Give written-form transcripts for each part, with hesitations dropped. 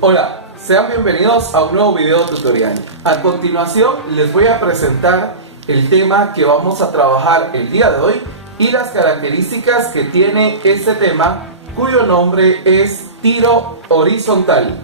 Hola, sean bienvenidos a un nuevo video tutorial. A continuación les voy a presentar el tema que vamos a trabajar el día de hoy y las características que tiene este tema, cuyo nombre es tiro horizontal.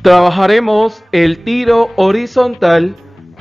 Trabajaremos el tiro horizontal,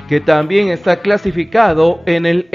que también está clasificado en el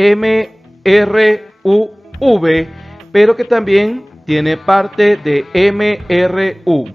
MRUV, pero que también tiene parte de MRU.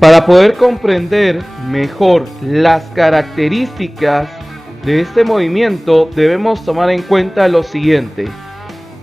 Para poder comprender mejor las características de este movimiento, debemos tomar en cuenta lo siguiente.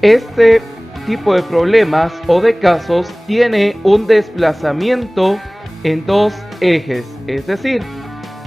Este tipo de problemas o de casos tiene un desplazamiento en dos ejes, es decir,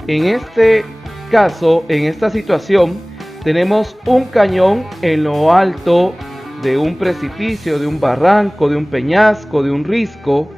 en este caso, en esta situación, tenemos un cañón en lo alto de un precipicio, de un barranco, de un peñasco, de un risco,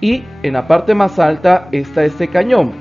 y en la parte más alta está este cañón.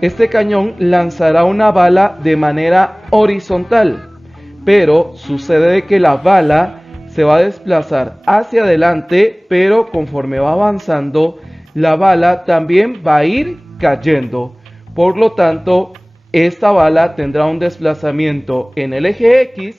Este cañón lanzará una bala de manera horizontal, pero sucede que la bala se va a desplazar hacia adelante, pero conforme va avanzando, la bala también va a ir cayendo. Por lo tanto, esta bala tendrá un desplazamiento en el eje X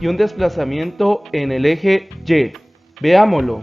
y un desplazamiento en el eje Y. Veámoslo.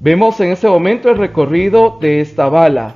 Vemos en este momento el recorrido de esta bala.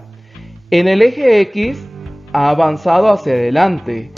En el eje X ha avanzado hacia adelante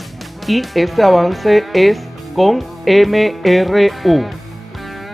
y este avance es con MRU.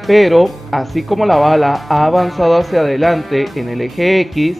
Pero así como la bala ha avanzado hacia adelante en el eje X,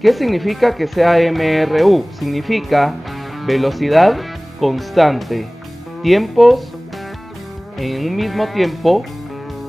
¿qué significa que sea MRU? Significa velocidad constante. Tiempos en un mismo tiempo,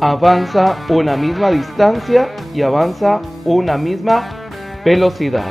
avanza una misma distancia y avanza una misma velocidad.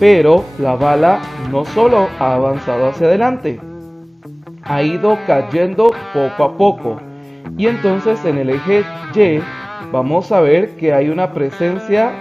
Pero la bala no solo ha avanzado hacia adelante, ha ido cayendo poco a poco. Y entonces en el eje Y vamos a ver que hay una presencia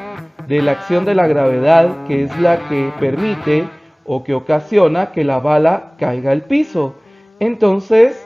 de la acción de la gravedad, que es la que permite o que ocasiona que la bala caiga al piso. Entonces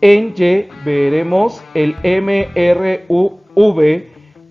en Y veremos el MRUV,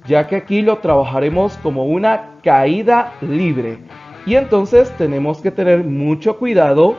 ya que aquí lo trabajaremos como una caída libre. Y entonces tenemos que tener mucho cuidado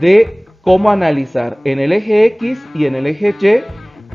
de cómo analizar en el eje X y en el eje Y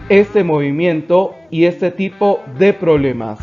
este movimiento y este tipo de problemas.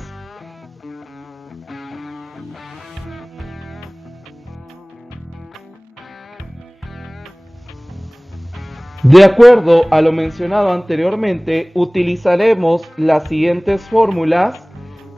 De acuerdo a lo mencionado anteriormente, utilizaremos las siguientes fórmulas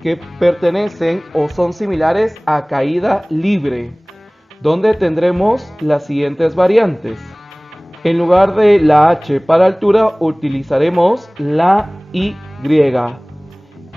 que pertenecen o son similares a caída libre, donde tendremos las siguientes variantes. En lugar de la H para altura, utilizaremos la Y.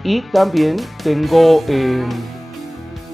Y también tengo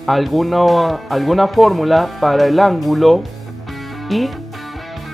alguna fórmula para el ángulo, y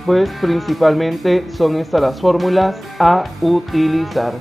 pues principalmente son estas las fórmulas a utilizar.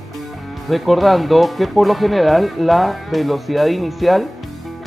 Recordando que por lo general la velocidad inicial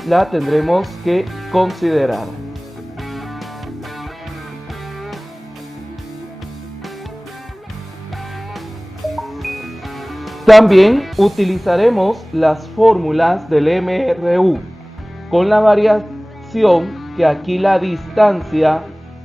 la tendremos que considerar. También utilizaremos las fórmulas del MRU, con la variación que aquí la distancia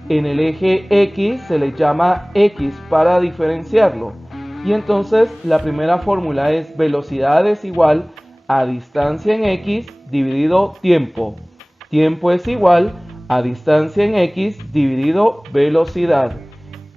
en el eje X se le llama X para diferenciarlo. Y entonces la primera fórmula es velocidad es igual a distancia en X dividido tiempo. Tiempo es igual a distancia en X dividido velocidad.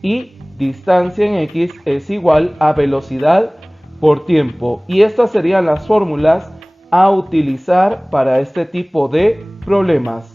Y distancia en X es igual a velocidad por tiempo. Y estas serían las fórmulas a utilizar para este tipo de problemas.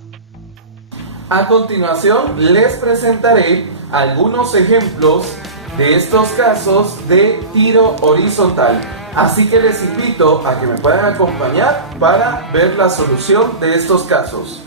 A continuación les presentaré algunos ejemplos de estos casos de tiro horizontal. Así que les invito a que me puedan acompañar para ver la solución de estos casos.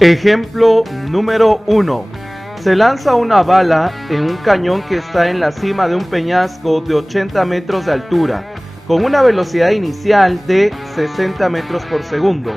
Ejemplo número 1. Se lanza una bala en un cañón que está en la cima de un peñasco de 80 metros de altura. con una velocidad inicial de 60 metros por segundo.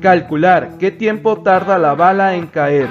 Calcular qué tiempo tarda la bala en caer.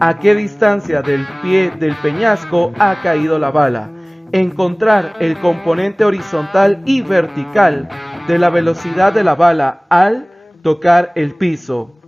A qué distancia del pie del peñasco ha caído la bala. Encontrar el componente horizontal y vertical de la velocidad de la bala al tocar el piso.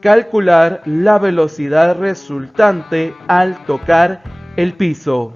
Calcular la velocidad resultante al tocar el piso.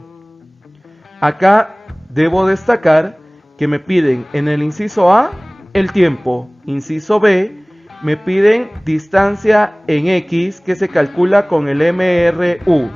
Acá debo destacar que me piden en el inciso A el tiempo, inciso B me piden distancia en X que se calcula con el MRU.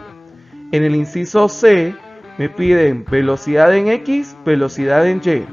En el inciso C me piden velocidad en X, velocidad en Y.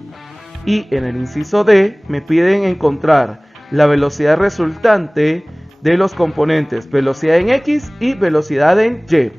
Y en el inciso D me piden encontrar la velocidad resultante de los componentes velocidad en X y velocidad en Y.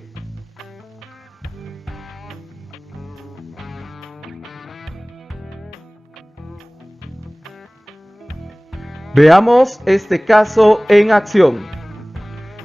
Veamos este caso en acción.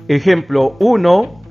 Ejemplo 1.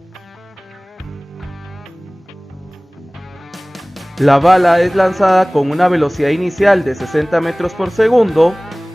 La bala es lanzada con una velocidad inicial de 60 metros por segundo.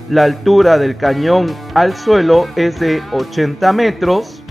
La altura del cañón al suelo es de 80 metros.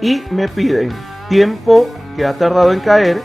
Y me piden tiempo que ha tardado en caer,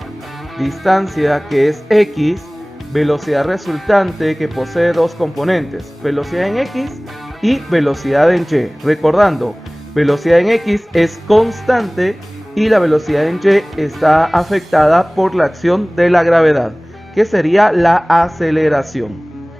distancia que es X, velocidad resultante que posee dos componentes, velocidad en X y velocidad en Y. Recordando, velocidad en X es constante y la velocidad en Y está afectada por la acción de la gravedad, que sería la aceleración.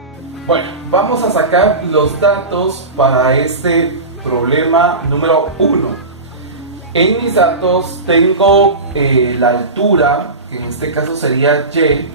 Bueno, vamos a sacar los datos para este problema número 1. En mis datos tengo la altura, que en este caso sería Y,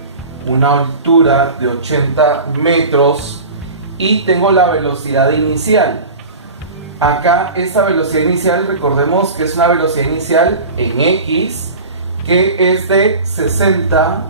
una altura de 80 metros, y tengo la velocidad inicial. Acá esta velocidad inicial, recordemos que es una velocidad inicial en X que es de 60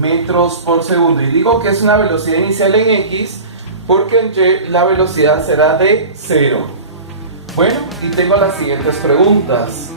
metros por segundo. Y digo que es una velocidad inicial en X porque en Y la velocidad será de 0. Bueno, y tengo las siguientes preguntas.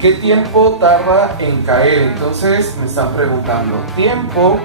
¿Qué tiempo tarda en caer? Entonces me están preguntando tiempo,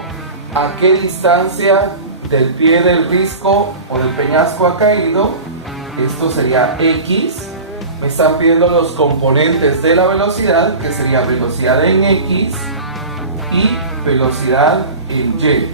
a qué distancia del pie del risco o del peñasco ha caído. Esto sería X. Me están pidiendo los componentes de la velocidad, que sería velocidad en X y velocidad en Y.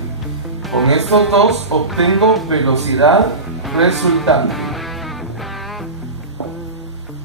Con estos dos obtengo velocidad resultante.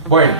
Bueno,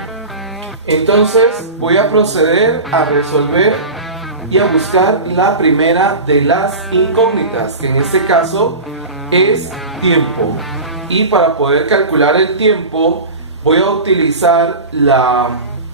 entonces voy a proceder a resolver y a buscar la primera de las incógnitas, que en este caso es tiempo. Y para poder calcular el tiempo voy a utilizar la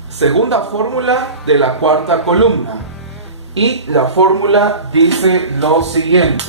segunda fórmula de la cuarta columna. Y la fórmula dice lo siguiente: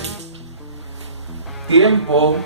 tiempo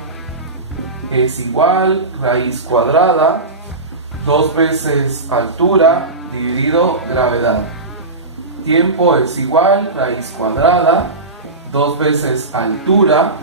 es igual raíz cuadrada 2 veces altura dividido gravedad. Tiempo es igual raíz cuadrada 2 veces altura,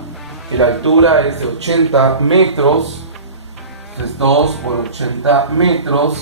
y la altura es de 80 metros, entonces 2 por 80 metros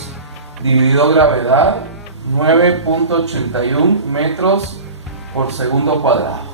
dividido gravedad, 9.81 metros por segundo cuadrado.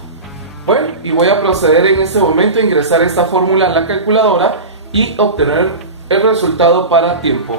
Bueno, y voy a proceder en este momento a ingresar esta fórmula en la calculadora y obtener el resultado para tiempo.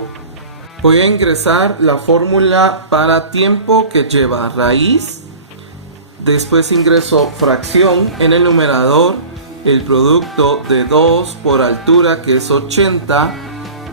Voy a ingresar la fórmula para tiempo, que lleva raíz, después ingreso fracción en el numerador, el producto de 2 por altura, que es 80,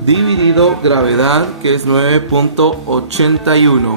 dividido gravedad, que es 9.81.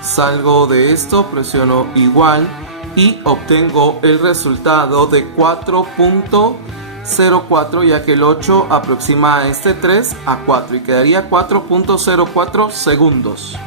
Salgo de esto, presiono igual y obtengo el resultado de 4.04, ya que el 8 aproxima a este 3 a 4 y quedaría 4.04 segundos.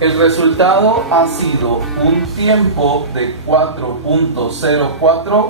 El resultado ha sido un tiempo de 4.04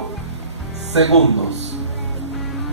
segundos,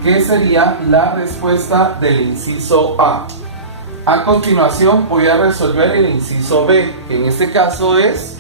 que sería la respuesta del inciso A. A continuación voy a resolver el inciso B, que en este caso es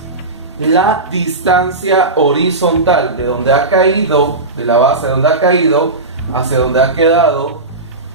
la distancia horizontal de donde ha caído, de la base de donde ha caído hacia donde ha quedado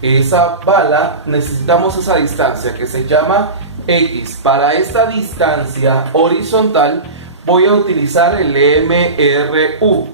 esa bala. Necesitamos esa distancia que se llama X. Para esta distancia horizontal voy a utilizar el MRU.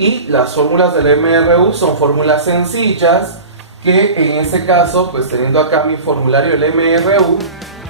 Y las fórmulas del MRU son fórmulas sencillas que en este caso, pues teniendo acá mi formulario del MRU,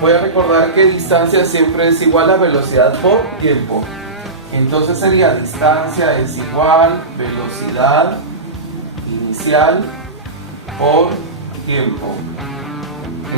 voy a recordar que distancia siempre es igual a velocidad por tiempo. Entonces sería distancia es igual velocidad inicial por tiempo.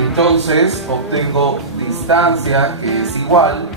Entonces obtengo distancia que es igual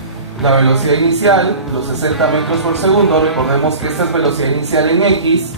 la velocidad inicial, los 60 metros por segundo. Recordemos que esta es velocidad inicial en X,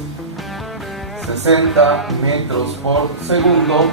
60 metros por segundo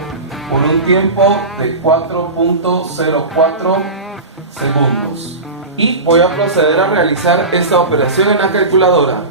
por un tiempo de 4.04 segundos. Y voy a proceder a realizar esta operación en la calculadora.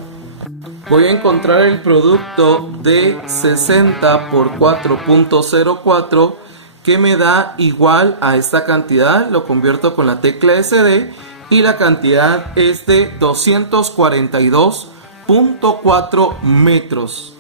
Voy a encontrar el producto de 60 por 4.04 que me da igual a esta cantidad. Lo convierto con la tecla SD y la cantidad es de 242.4 metros.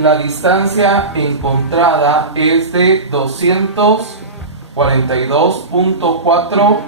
La distancia encontrada es de 242.4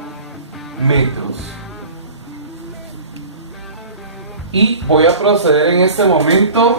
metros. Y voy a proceder en este momento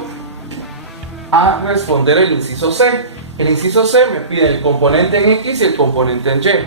a responder el inciso C. El inciso C me pide el componente en X y el componente en Y.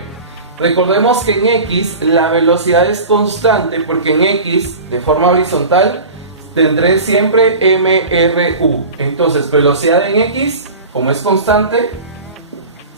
Recordemos que en X la velocidad es constante porque en X de forma horizontal tendré siempre MRU. Entonces velocidad en X, como es constante,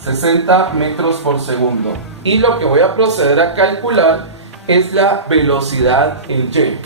60 metros por segundo. Y lo que voy a proceder a calcular es la velocidad en Y.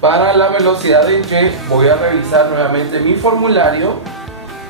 Para la velocidad en Y voy a revisar nuevamente mi formulario.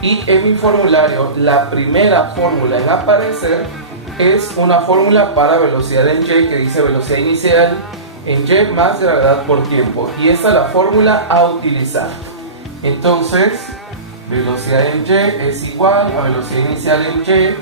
Y en mi formulario la primera fórmula en aparecer es una fórmula para velocidad en Y que dice velocidad inicial en Y más gravedad por tiempo, y esta es la fórmula a utilizar. Entonces velocidad en Y es igual a velocidad inicial en Y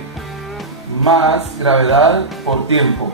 más gravedad por tiempo.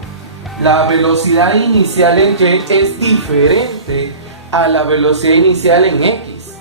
La velocidad inicial en Y es diferente a la velocidad inicial en X.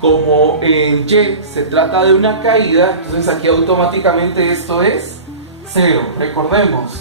Como en Y se trata de una caída, entonces aquí automáticamente esto es 0. Recordemos,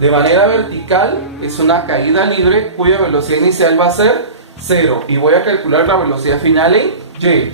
de manera vertical es una caída libre cuya velocidad inicial va a ser 0. Y voy a calcular la velocidad final en Y,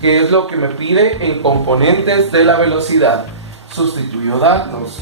que es lo que me pide en componentes de la velocidad. Sustituyo datos.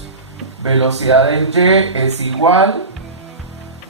Velocidad en Y es igual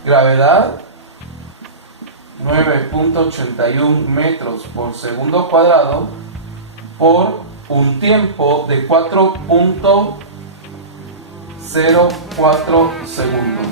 gravedad 9.81 metros por segundo cuadrado por un tiempo de 4.04 segundos.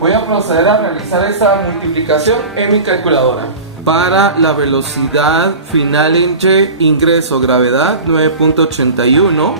Voy a proceder a realizar esta multiplicación en mi calculadora. Para la velocidad final en Y ingreso gravedad 9.81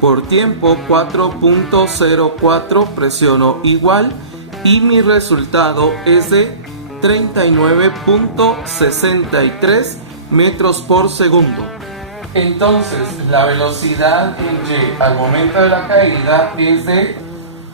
por tiempo 4.04, presiono igual y mi resultado es de 39.63 metros por segundo. Entonces la velocidad en Y al momento de la caída es de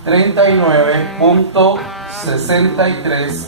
39.63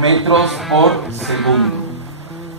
metros por segundo.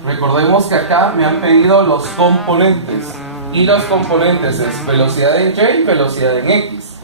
Recordemos que acá me han pedido los componentes, y los componentes es velocidad en Y y velocidad en X.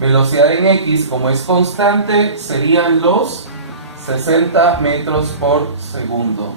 Velocidad en X, como es constante, serían los 60 metros por segundo.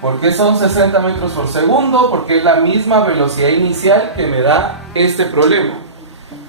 ¿Por qué son 60 metros por segundo? Porque es la misma velocidad inicial que me da este problema.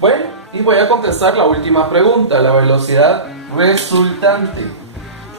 Bueno, y voy a contestar la última pregunta, la velocidad resultante.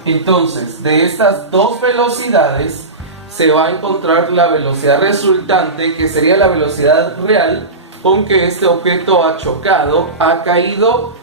Entonces, de estas dos velocidades se va a encontrar la velocidad resultante, que sería la velocidad real con que este objeto ha chocado, ha caído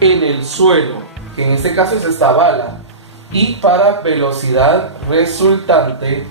en el suelo, que en este caso es esta bala. Y para velocidad resultante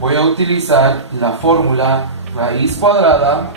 voy a utilizar la fórmula raíz cuadrada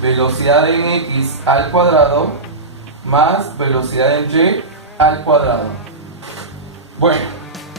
velocidad en X al cuadrado más velocidad en Y al cuadrado. Bueno,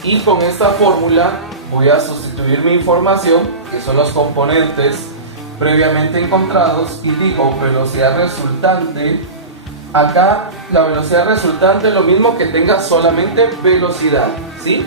y con esta fórmula voy a sustituir mi información, que son los componentes previamente encontrados, y digo velocidad resultante. Acá la velocidad resultante es lo mismo que tenga solamente velocidad, ¿sí?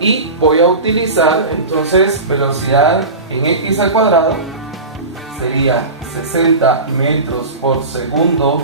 Y voy a utilizar entonces velocidad en X al cuadrado, sería 60 metros por segundo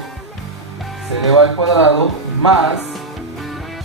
se eleva al cuadrado más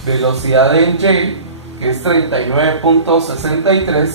velocidad en Y que es 39.63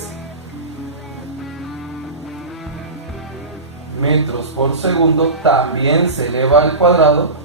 metros por segundo, también se eleva al cuadrado.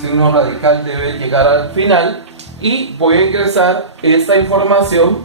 Signo radical debe llegar al final y voy a ingresar esta información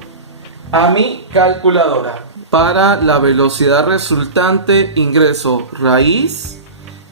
a mi calculadora. Para la velocidad resultante ingreso raíz,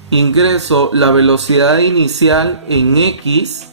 ingreso la velocidad inicial en X,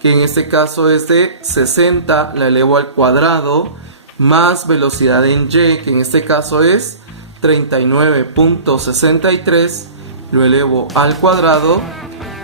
que en este caso es de 60, la elevo al cuadrado, más velocidad en Y, que en este caso es 39.63, lo elevo al cuadrado,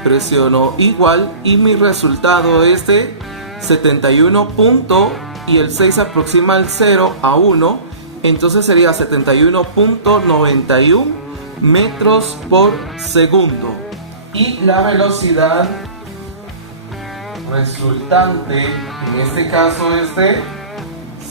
presiono igual y mi resultado es de 71 y el 6 aproxima al 0 a 1, entonces sería 71.91 metros por segundo. Y la velocidad resultante en este caso es de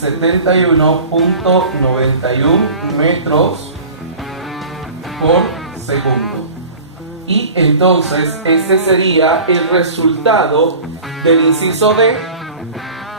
71.91 metros por segundo. Y entonces este sería el resultado del inciso D,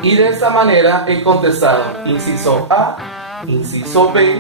y de esta manera he contestado inciso A, inciso B,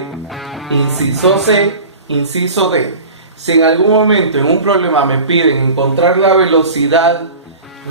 inciso C, inciso D. Si en algún momento en un problema me piden encontrar la velocidad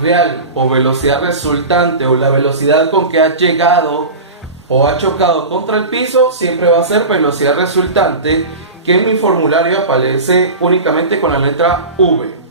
real o velocidad resultante o la velocidad con que ha llegado o ha chocado contra el piso, siempre va a ser velocidad resultante, que en mi formulario aparece únicamente con la letra V.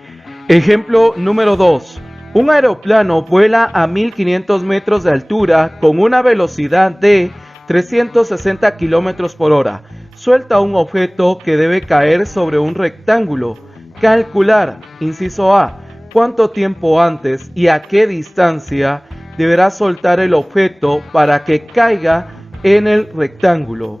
Ejemplo número 2. Un aeroplano vuela a 1500 metros de altura con una velocidad de 360 km por hora. Suelta un objeto que debe caer sobre un rectángulo. Calcular, inciso A, cuánto tiempo antes y a qué distancia deberá soltar el objeto para que caiga en el rectángulo.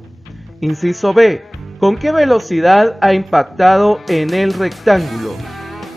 Inciso B, ¿con qué velocidad ha impactado en el rectángulo?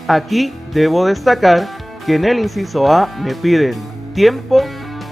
Aquí debo destacar que en el inciso A me piden tiempo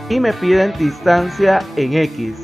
y me piden distancia en X.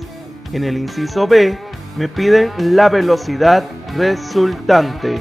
En el inciso B me piden la velocidad resultante.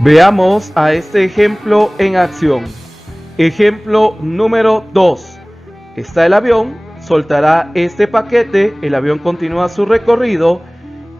Veamos a este ejemplo en acción. Ejemplo número 2. Está el avión, soltará este paquete, el avión continúa su recorrido.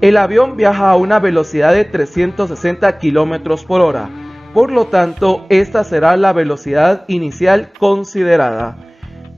El avión viaja a una velocidad de 360 km por hora. Por lo tanto, esta será la velocidad inicial considerada.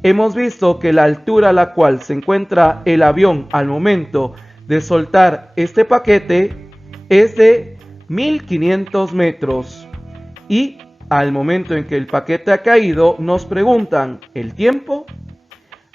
Hemos visto que la altura a la cual se encuentra el avión al momento de soltar este paquete es de 1500 metros. Y al momento en que el paquete ha caído, nos preguntan el tiempo,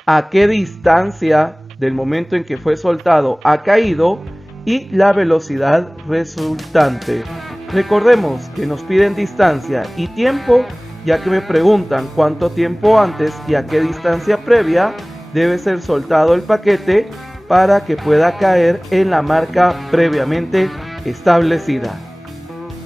a qué distancia del momento en que fue soltado ha caído y la velocidad resultante. Recordemos que nos piden distancia y tiempo, ya que me preguntan cuánto tiempo antes y a qué distancia previa debe ser soltado el paquete para que pueda caer en la marca previamente establecida.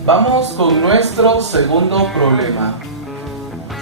Vamos con nuestro segundo problema.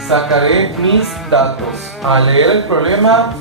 Sacaré mis datos. Al leer el problema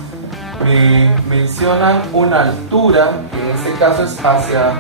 me mencionan una altura, que en este caso es hacia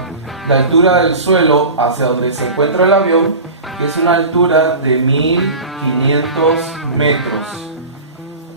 la altura del suelo, hacia donde se encuentra el avión, que es una altura de 1500 metros.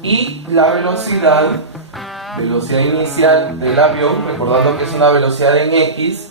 Y la velocidad inicial del avión, recordando que es una velocidad en X,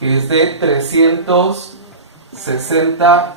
que es de 360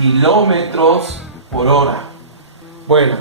kilómetros por hora. Bueno,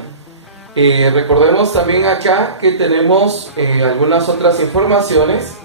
recordemos también acá que tenemos algunas otras informaciones,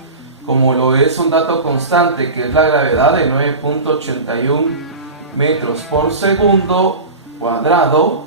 como lo es un dato constante, que es la gravedad de 9.81 metros por segundo cuadrado.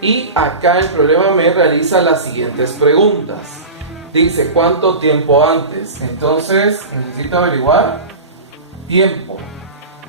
Y acá el problema me realiza las siguientes preguntas. Dice, ¿cuánto tiempo antes? Entonces necesito averiguar tiempo.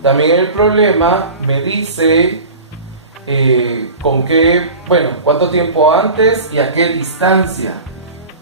También el problema me dice cuánto tiempo antes y a qué distancia.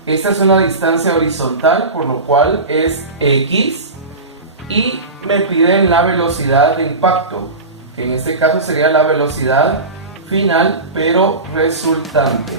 Esta es una distancia horizontal, por lo cual es X, y me piden la velocidad de impacto, que en este caso sería la velocidad final pero resultante.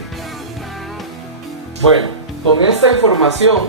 Bueno, con esta información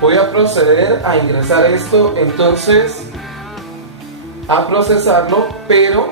voy a proceder a ingresar esto entonces a procesarlo, pero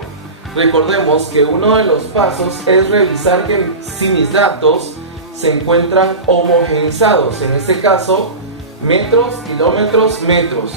recordemos que uno de los pasos es revisar que si mis datos se encuentran homogeneizados, en este caso metros, kilómetros, metros,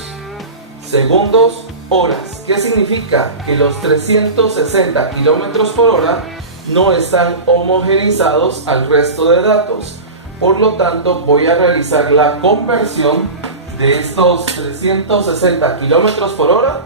segundos, horas. ¿Qué significa? Que los 360 kilómetros por hora no están homogeneizados al resto de datos. Por lo tanto, voy a realizar la conversión de estos 360 kilómetros por hora.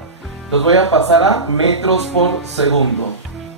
Los voy a pasar a metros por segundo.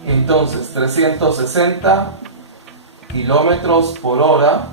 Entonces, 360 kilómetros por hora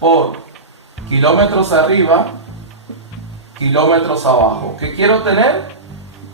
por kilómetros arriba, kilómetros abajo. ¿Qué quiero tener?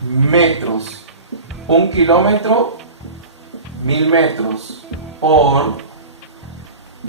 Metros. 1 kilómetro, 1000 metros. Por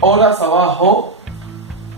horas abajo,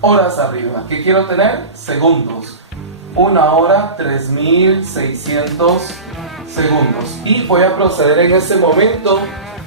horas arriba. ¿Qué quiero tener? Segundos. 1 hora, 3600 segundos. Y voy a proceder en este momento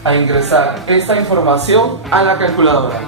a ingresar esta información a la calculadora.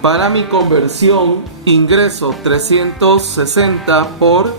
Para mi conversión ingreso 360 por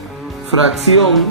fracción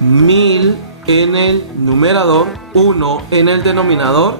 1000 en el numerador, 1 en el denominador,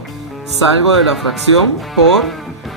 salgo de la fracción por,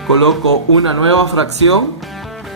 coloco una nueva fracción,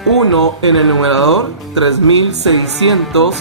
1 en el numerador, 3600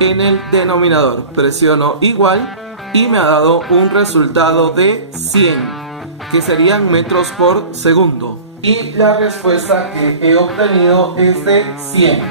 en el denominador, presiono igual y me ha dado un resultado de 100, que serían metros por segundo. Y la respuesta que he obtenido es de 100.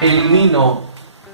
Elimino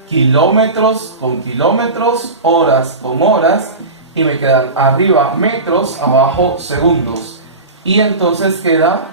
kilómetros con kilómetros, horas con horas, y me quedan arriba metros, abajo segundos. Y entonces queda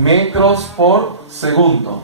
metros por segundo.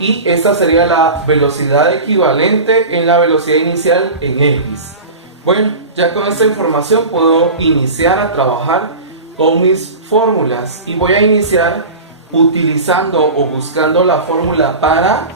Y esta sería la velocidad equivalente en la velocidad inicial en X. Bueno, ya con esta información puedo iniciar a trabajar con mis fórmulas y voy a iniciar utilizando o buscando la fórmula para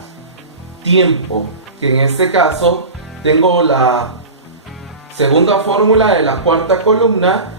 tiempo, que en este caso tengo la segunda fórmula de la cuarta columna,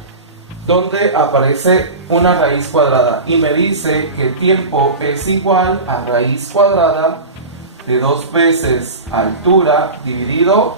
donde aparece una raíz cuadrada y me dice que tiempo es igual a raíz cuadrada de 2 veces altura dividido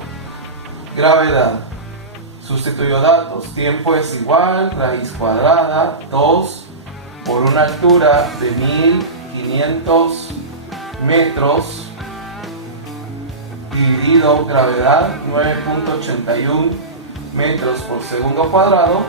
gravedad. Sustituyo datos, tiempo es igual raíz cuadrada 2 por una altura de 1500 metros dividido gravedad 9.81 metros por segundo cuadrado,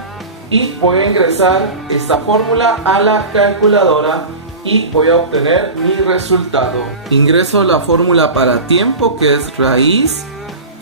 y voy a ingresar esta fórmula a la calculadora y voy a obtener mi resultado. Ingreso la fórmula para tiempo, que es raíz,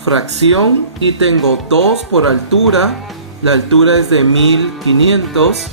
fracción, y tengo 2 por altura. La altura es de 1500.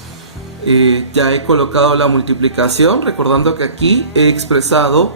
Ya he colocado la multiplicación, recordando que aquí he expresado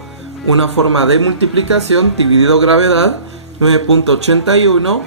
una forma de multiplicación dividido gravedad 9.81.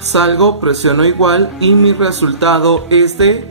Salgo, presiono igual y mi resultado es de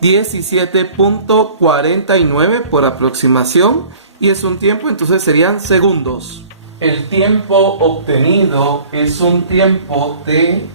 17.49 por aproximación, y es un tiempo, entonces serían segundos. El tiempo obtenido es un tiempo de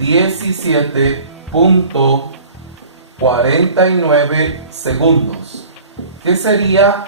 17.49 segundos, que sería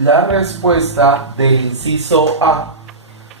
la respuesta del inciso A.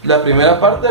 La primera parte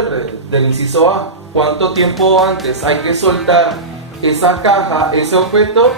del inciso A, ¿cuánto tiempo antes hay que soltar esa caja, ese objeto?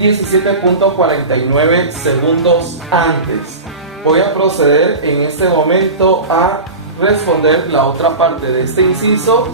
17.49 segundos antes. Voy a proceder en este momento a responder la otra parte de este inciso,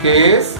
que es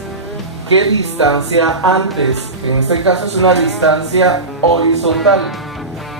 ¿qué distancia antes? En este caso es una distancia horizontal.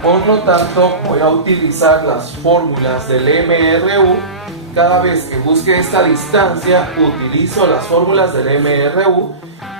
Por lo tanto, voy a utilizar las fórmulas del MRU. Cada vez que busque esta distancia, utilizo las fórmulas del MRU,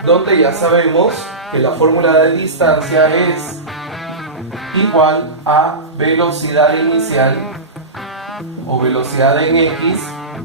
donde ya sabemos que la fórmula de distancia es igual a velocidad inicial o velocidad en X,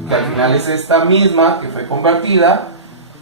que al final es esta misma que fue convertida,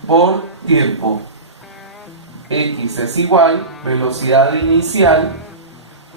por tiempo. X es igual velocidad inicial,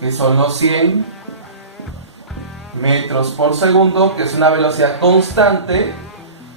que son los 100 metros por segundo, que es una velocidad constante,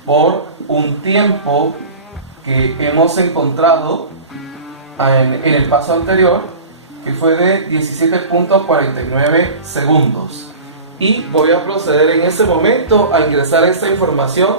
por un tiempo que hemos encontrado en el paso anterior, que fue de 17.49 segundos. Y voy a proceder en este momento a ingresar esta información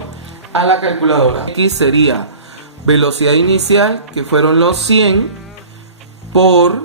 a la calculadora. Aquí sería velocidad inicial, que fueron los 100, por,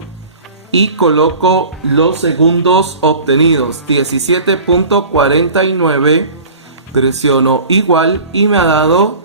y coloco los segundos obtenidos, 17.49, presiono igual y me ha dado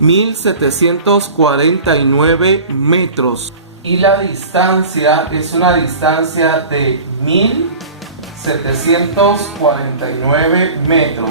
1749 metros. Y la distancia es una distancia de 1749 metros.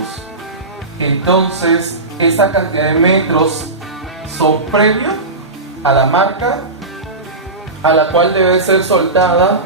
Entonces, esta cantidad de metros son premio a la marca a la cual debe ser soltada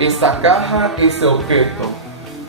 esta caja, este objeto.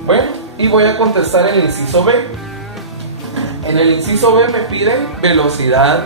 Bueno, y voy a contestar el inciso B. En el inciso B me piden velocidad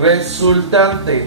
resultante,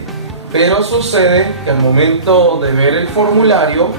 pero sucede que al momento de ver el formulario,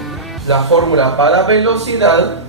la fórmula para velocidad,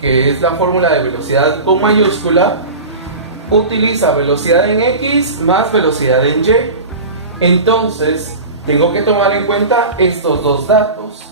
que es la fórmula de velocidad con mayúscula, utiliza velocidad en X más velocidad en Y. Entonces, tengo que tomar en cuenta estos dos datos,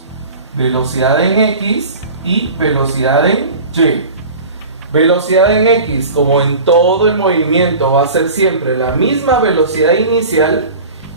velocidad en X y velocidad en Y. Velocidad en X, como en todo el movimiento va a ser siempre la misma velocidad inicial,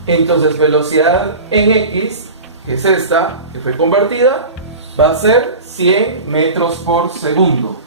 entonces velocidad en X, que es esta, que fue convertida, va a ser 100 metros por segundo.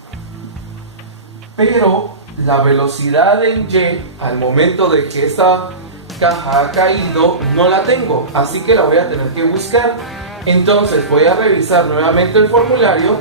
Pero la velocidad en Y, al momento de que esta caja ha caído, no la tengo, así que la voy a tener que buscar. Entonces voy a revisar nuevamente el formulario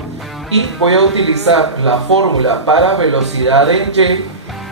y voy a utilizar la fórmula para velocidad en Y,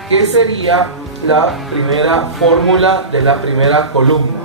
que sería la primera fórmula de la primera columna.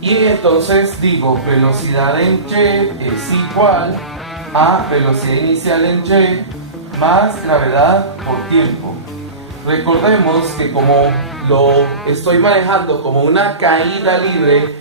Y entonces digo, velocidad en Y es igual a velocidad inicial en Y más gravedad por tiempo. Recordemos que como lo estoy manejando como una caída libre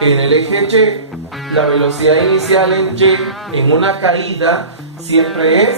en el eje Y, la velocidad inicial en Y en una caída siempre es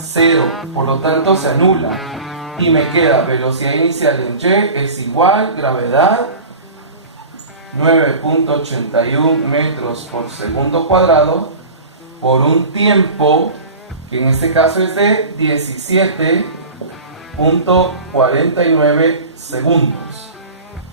0, por lo tanto se anula y me queda velocidad inicial en Y es igual gravedad 9.81 metros por segundo cuadrado por un tiempo que en este caso es de 17.49 segundos.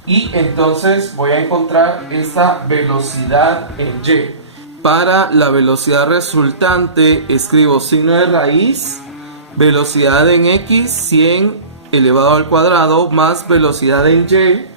Y entonces voy a encontrar esta velocidad en Y. Para la velocidad resultante escribo signo de raíz, velocidad en X 100 elevado al cuadrado más velocidad en Y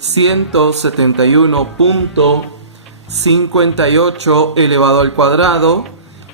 171.58 elevado al cuadrado,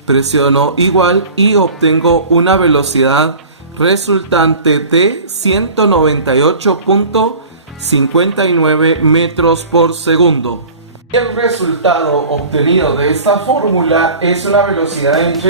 presiono igual y obtengo una velocidad resultante de 198.59 metros por segundo. El resultado obtenido de esta fórmula es una velocidad en Y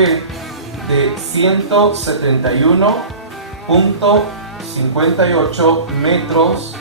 de 171.58 metros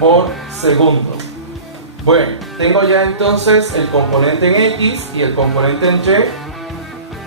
por segundo. Bueno, tengo ya entonces el componente en X y el componente en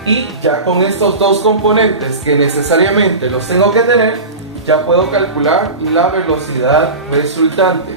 Y ya con estos dos componentes que necesariamente los tengo que tener, ya puedo calcular la velocidad resultante.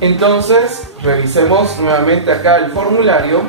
Entonces, revisemos nuevamente acá el formulario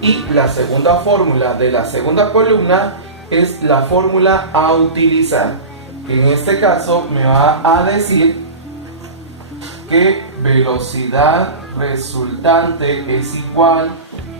y la segunda fórmula de la segunda columna es la fórmula a utilizar. En este caso me va a decir que velocidad resultante es igual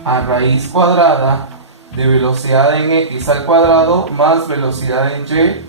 a raíz cuadrada de velocidad en X al cuadrado más velocidad en Y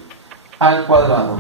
al cuadrado.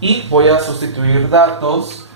Y voy a sustituir datos.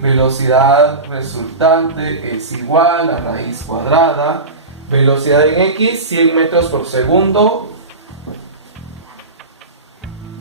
Velocidad resultante es igual a raíz cuadrada, velocidad en X 100 metros por segundo,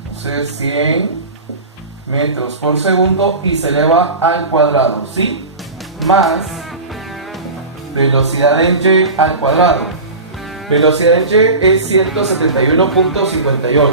entonces 100 metros por segundo y se eleva al cuadrado, ¿sí? Más velocidad en Y al cuadrado. Velocidad en Y es 171.58.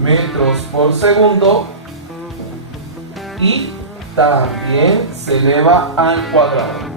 Metros por segundo y también se eleva al cuadrado.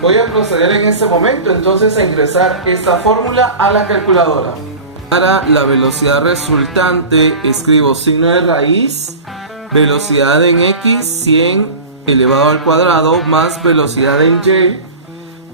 Voy a proceder en este momento entonces a ingresar esta fórmula a la calculadora. Para la velocidad resultante escribo signo de raíz, velocidad en X 100 elevado al cuadrado más velocidad en Y,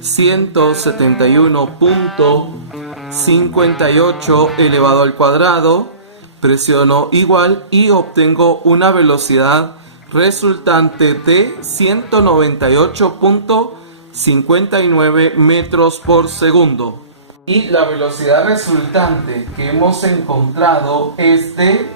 171.58 elevado al cuadrado. Presiono igual y obtengo una velocidad resultante de 198.59 metros por segundo. Y la velocidad resultante que hemos encontrado es de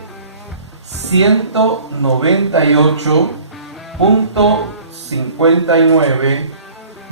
198.59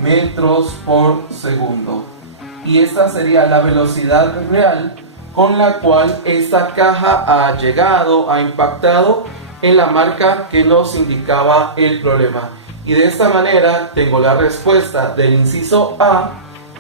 metros por segundo. Y esta sería la velocidad real con la cual esta caja ha llegado, ha impactado en la marca que nos indicaba el problema. Y de esta manera tengo la respuesta del inciso A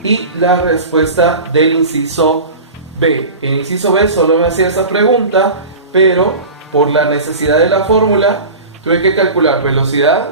y la respuesta del inciso B. El inciso B solo me hacía esa pregunta, pero por la necesidad de la fórmula tuve que calcular velocidad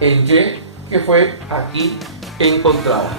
en Y, que fue aquí encontrada.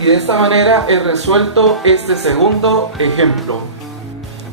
Y de esta manera he resuelto este segundo ejemplo.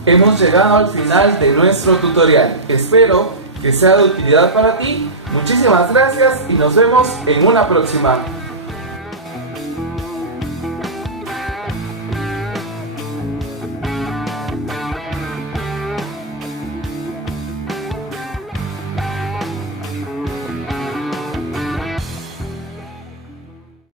Hemos llegado al final de nuestro tutorial. Espero que sea de utilidad para ti. Muchísimas gracias y nos vemos en una próxima.